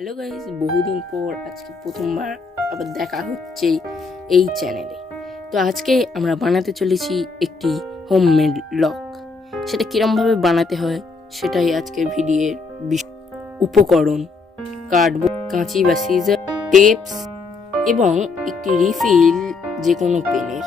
Hello guys, বহুদিন পর আজকে প্রথমবার আবার দেখা হচ্ছে এই চ্যানেলে। তো আজকে আমরা বানাতে চলেছি একটি হোমমেড লক। সেটা কিরমভাবে বানাতে হয় সেটাই আজকের ভিডিওর উপকরণ: কার্ডবোর্ড, কাঁচি বা সিজার, টেপস এবং একটি রিফিল যে কোনো পেনের।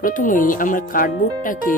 প্রথমেই আমরা কার্ডবোর্ডটাকে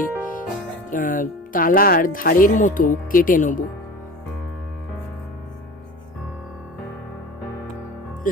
তালার ধারের মতো কেটে নেব,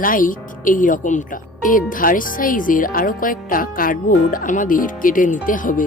লাইক এই রকমটা। এর ধারের সাইজের আরো কয়েকটা কার্ডবোর্ড আমাদের কেটে নিতে হবে,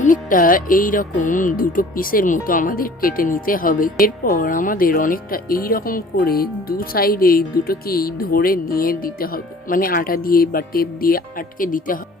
অনেকটা এই রকম দুটো পিসের মতো আমাদের কেটে নিতে হবে। এরপর আমাদের অনেকটা এই রকম করে দু সাইডে দুটোকেই ধরে নিয়ে দিতে হবে, মানে আটা দিয়ে বা টেপ দিয়ে আটকে দিতে হবে।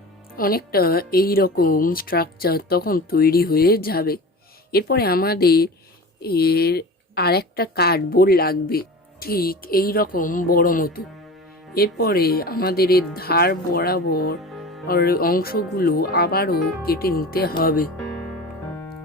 অনেকটা এই রকম স্ট্রাকচার তখন তৈরি হয়ে যাবে। এরপরে আমাদের এর আর একটা কার্ডবোর্ড লাগবে, ঠিক এই রকম বড় মতো। এরপরে আমাদের এর ধার বরাবর অংশগুলো আবারও কেটে নিতে হবে।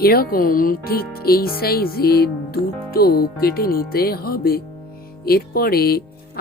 এরকম ঠিক এই সাইজে দুটো কেটে নিতে হবে। এরপরে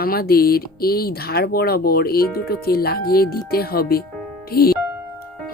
আমাদের এই ধার বরাবর এই দুটোকে লাগিয়ে দিতে হবে, ঠিক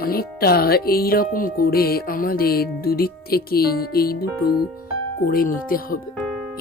অনেকটা এই রকম করে আমাদের দুদিক থেকেই এই দুটো করে নিতে হবে।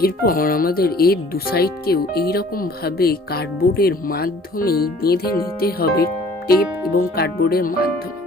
এরপর আমাদের এর দু সাইডকেও এইরকম ভাবে কার্ডবোর্ডের মাধ্যমেই বেঁধে নিতে হবে, টেপ এবং কার্ডবোর্ডের মাধ্যমে।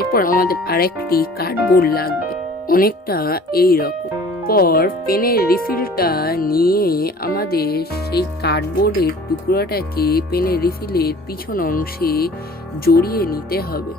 এরপর আমাদের আরেকটি কার্ডবোর্ড লাগবে, অনেকটা এই রকম। পর পেনের রিফিলটা নিয়ে আমাদের সেই কার্ডবোর্ডের টুকরোটাকে পেনের রিফিলের পিছন অংশে জড়িয়ে নিতে হবে,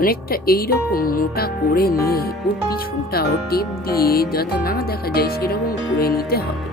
অনেকটা এইরকম মোটা করে নিয়ে ওর পিছনটাও টেপ দিয়ে যাতে না দেখা যায় সেরকম করে নিতে হবে।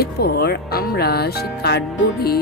এরপর আমরা সেই কার্ডবোর্ডে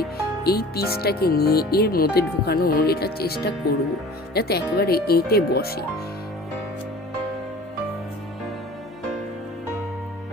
এই পিসটাকে নিয়ে এর মধ্যে ঢোকানোর এটা চেষ্টা করব, যাতে একেবারে এঁটে বসে।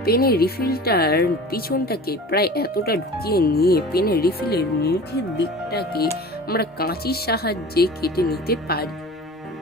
পেনের রিফিলটার পিছনটাকে প্রায় এতটা ঢুকিয়ে নিয়ে পেনের রিফিলের মুখের দিকটাকে আমরা কাঁচির সাহায্যে কেটে নিতে পারি।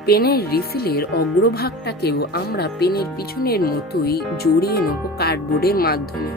পেনের রিফিলের অগ্রভাগটাকেও আমরা পেনের পিছনের মতোই জড়িয়ে নেব কার্ডবোর্ডের মাধ্যমে,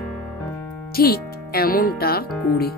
ঠিক এমনটা করে।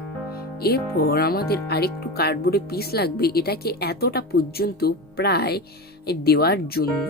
এরপর আমাদের আরেকটু কার্ডবোর্ডের পিস লাগবে, এটাকে এতটা পর্যন্ত প্রায় দেওয়ার জন্য।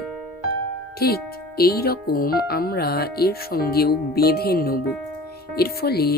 ঠিক এই রকম আমরা এর সঙ্গেও বেঁধে নেব। এর ফলে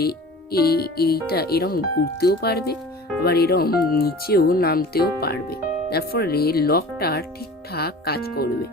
এইটা এরম ঘুরতেও পারবে, আবার এরম নিচেও নামতেও পারবে, তার ফলে লকটা ঠিকঠাক কাজ করবে।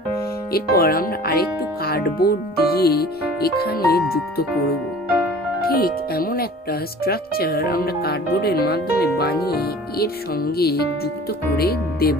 এরপর আমরা আরেকটু কার্ডবোর্ড দিয়ে এখানে যুক্ত করব। ঠিক এমন একটা স্ট্রাকচার আমরা কার্ডবোর্ডের মাধ্যমে বানিয়ে এর সঙ্গে যুক্ত করে দেব।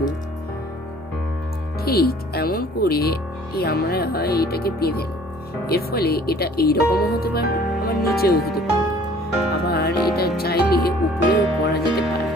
ঠিক এমন করে আমরা এটাকে বেঁধে নেব। এর ফলে এটা এইরকমও হতে পারে, আবার নিচেও হতে পারে, আবার এটা চাইলে উপরেও করা যেতে পারে।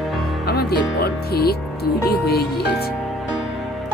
আমাদের অর্ধেক তৈরি হয়ে গিয়েছে।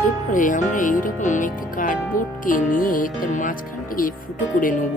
এরপরে আমরা এইরকম একটি কার্ডবোর্ডকে নিয়ে তার মাঝখানটাকে ফুটো করে নেব,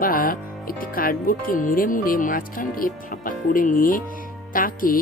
বা একটি কার্ডবোর্ডকে মুড়ে মুড়ে মাঝখানটাকে ফাঁপা করে নিয়ে তাকে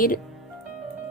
এর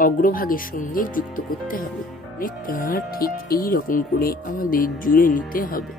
অগ্রভাগের সঙ্গে যুক্ত করতে হবে। অনেকটা ঠিক এই রকম করে আমাদের জুড়ে নিতে হবে।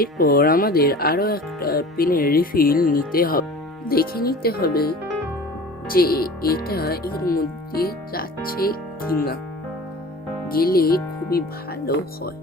এরপর আমাদের আরো একটা পেনের রিফিল নিতে হবে, দেখে নিতে হবে যে এটা এর মধ্যে যাচ্ছে কিনা, গেলে খুবই ভালো হয়।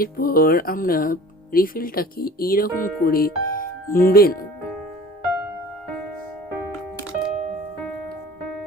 এরপর আমরা রিফিলটাকে এইরকম করে মুড়ে নেব,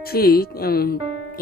ঠিক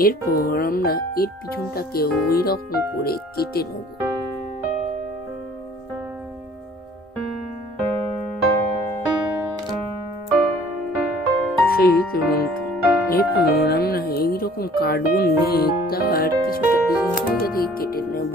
এরপর আমরা এর পিছনটাকে ওই রকম করে কেটে নেব। এরপর আমরা এইরকম কার্ডবোর্ড নিয়ে তার কিছুটা এই জায়গা থেকে কেটে নেব।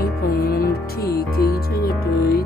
এরপর আমরা ঠিক এই জায়গাটায়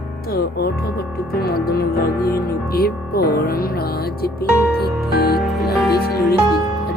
অথবা টিপের মাধ্যমে লাগিয়ে নেব। এরপর আমরা যে পেন থেকে খোলা হয়েছিল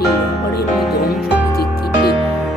রাবারের মতো অংশটিকে কেটে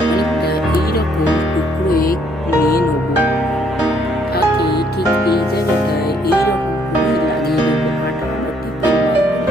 অনেকটা এইরকম টুকরোয় নিয়ে নেব, তাকে ঠিক এই জায়গাটায় এইরকম করে লাগিয়ে নেব আটা বা টিপের মাধ্যমে।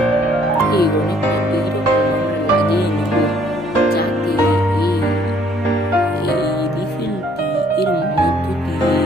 ঠিক অনেকটা এইরকম আমরা লাগিয়ে নেব, যাতে এই রিফিলটি এর মধ্য দিয়ে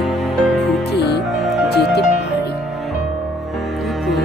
ঢুকে যেতে পারে। এরপর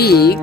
ঠিক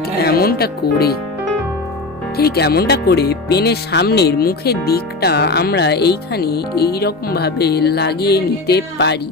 এমনটা করে পেনের সামনের মুখের দিকটা আমরা এইখানে এইরকম ভাবে লাগিয়ে নিতে পারি।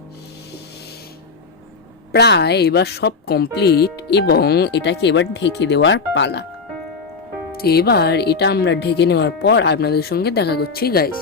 প্রায় এবার সব কমপ্লিট এবং এটাকে এবার ঢেকে দেওয়ার পালা। তো এবার এটা আমরা ঢেকে নেওয়ার পর আপনাদের সঙ্গে দেখা করছি গাইস।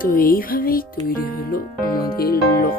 তো এইভাবেই তৈরি হলো আমাদের লক।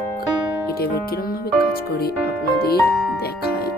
এটা এবার কিরকম ভাবে কাজ করে আপনাদের দেখাই।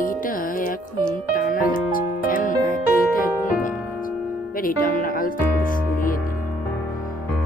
এইটা এখন টানা যাচ্ছে, কেননা এইটা এখন বন্ধ আছে। এবার এটা আমরা আলতো করে সরিয়ে দিই।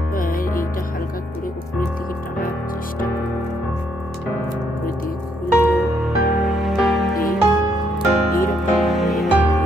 এবার এইটা হালকা করে উপরের দিকে টানার চেষ্টা করি। উপরের দিকে খুললো এইরকম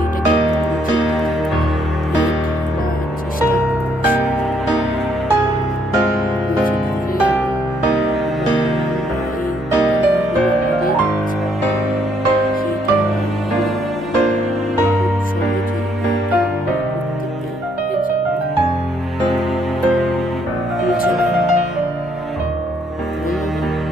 এইটাকে চেষ্টা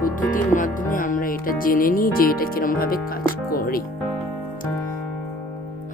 পদ্ধতির মাধ্যমে আমরা এটা জেনে নিই যে এটা কিরকম ভাবে কাজ করে।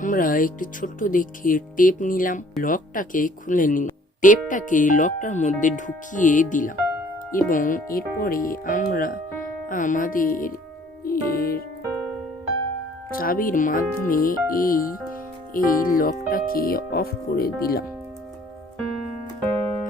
আমরা একটু ছোট্ট দেখে টেপ নিলাম, লকটাকে খুলে নিলাম, টেপটাকে লকটার মধ্যে ঢুকিয়ে দিলাম এবং এরপরে আমরা আমাদের চাবির মাধ্যমে এই লকটাকে অফ করে দিলাম।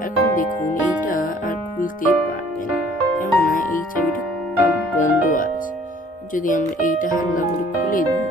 এখন দেখুন এইটা আর খুলতে পারবে না, কেননা এই চাবিটা বন্ধ আছে। যদি আমরা এইটা হালকা করে খুলে দিই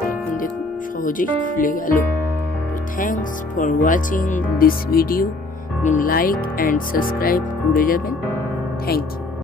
তখন দেখুন সহজেই খুলে গেল। তো thanks for watching this video. Like and subscribe করে যাবেন। Thank you.